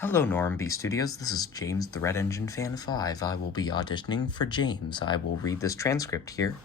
Hello, Norramby Studios. This is James, the Red Engine Fan 5. I will be auditioning for James. I will read this transcript here.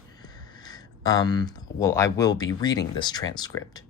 I will be reading this transcript.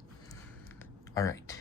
Alright.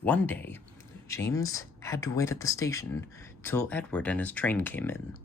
One day, James had to wait at the station till Edward and his train came in.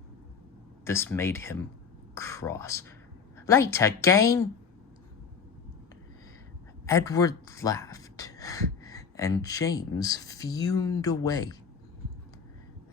This made him cross. Late again? Edward laughed, and James fumed away.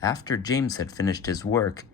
After James had finished his work,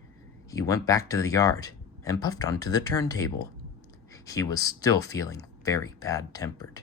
he went back to the yard and puffed onto the turntable. He was still feeling very bad-tempered.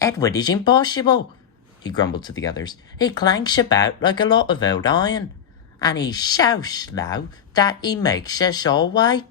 Edward is impossible, he grumbled to the others. He clanks about like a lot of old iron, and he's so slow that he makes us all wait.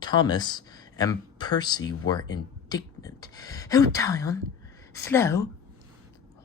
Thomas and Percy were indignant. Old iron? Slow?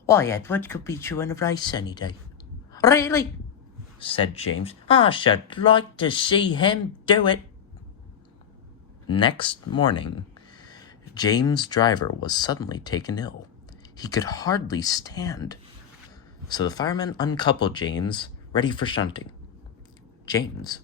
Why, Edward could beat you in a race any day. Really? Said James. I should like to see him do it. Next morning, James' driver was suddenly taken ill. He could hardly stand. So the firemen uncoupled James, ready for shunting. James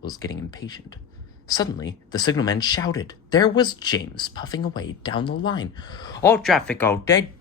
was getting impatient. Suddenly, the signalman shouted. There was James puffing away down the line. All traffic all dead,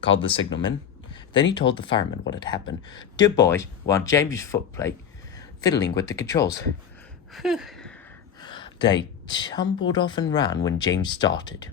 called the signalman. Then he told the firemen what had happened. The boys were on James's footplate, fiddling with the controls. They tumbled off and ran when James started.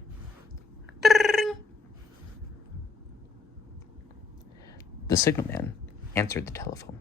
The signalman answered the telephone.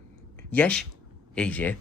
Yes, he's here.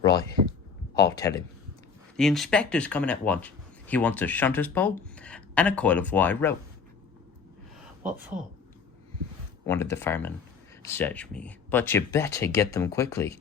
Right, I'll tell him. The inspector's coming at once. He wants a shunter's pole and a coil of wire rope. What for? Wondered the fireman. Search me, but you better get them quickly.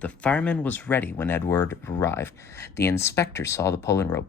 The fireman was ready when Edward arrived. The inspector saw the pole and rope.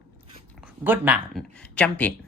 Good man, jump in.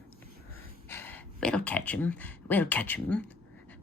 We'll catch him,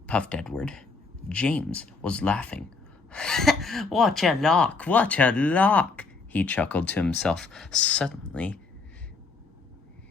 puffed Edward. James was laughing. What a lark, he chuckled to himself. Suddenly,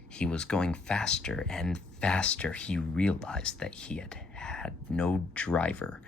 he was going faster and faster. He realized that he had no driver.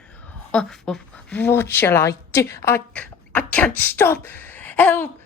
What shall I do? I can't stop. Help!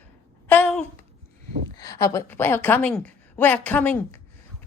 We're coming,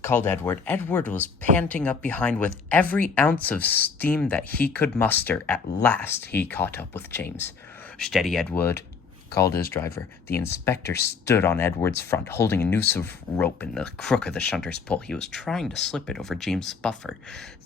called Edward. Edward was panting up behind with every ounce of steam that he could muster. At last, he caught up with James. Steady, Edward, called his driver. The inspector stood on Edward's front, holding a noose of rope in the crook of the shunter's pole. He was trying to slip it over James' buffer.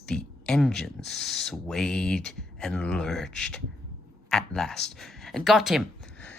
The engine swayed and lurched. At last, got him,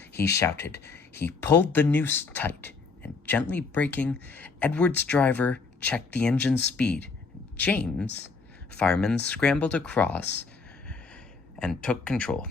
he shouted. He pulled the noose tight, and gently braking, Edward's driver checked the engine's speed. James, fireman, scrambled across and took control.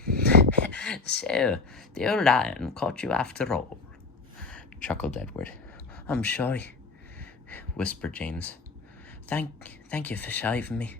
So, the old iron caught you after all, chuckled Edward. I'm sorry, whispered James. Thank you for saving me.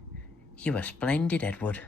You were splendid, Edward.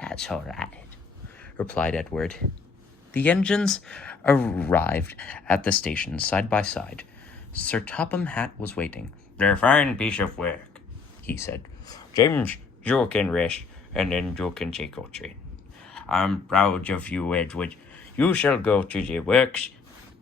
That's all right, replied Edward. The engines arrived at the station side by side. Sir Topham Hatt was waiting. "They're a fine piece of work," he said. "James, you can rest, and then you can take your train. I'm proud of you, Edward. You shall go to the works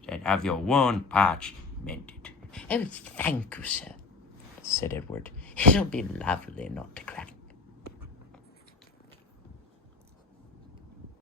and have your worn parts mended." Oh, thank you, sir, said Edward. It'll be lovely not to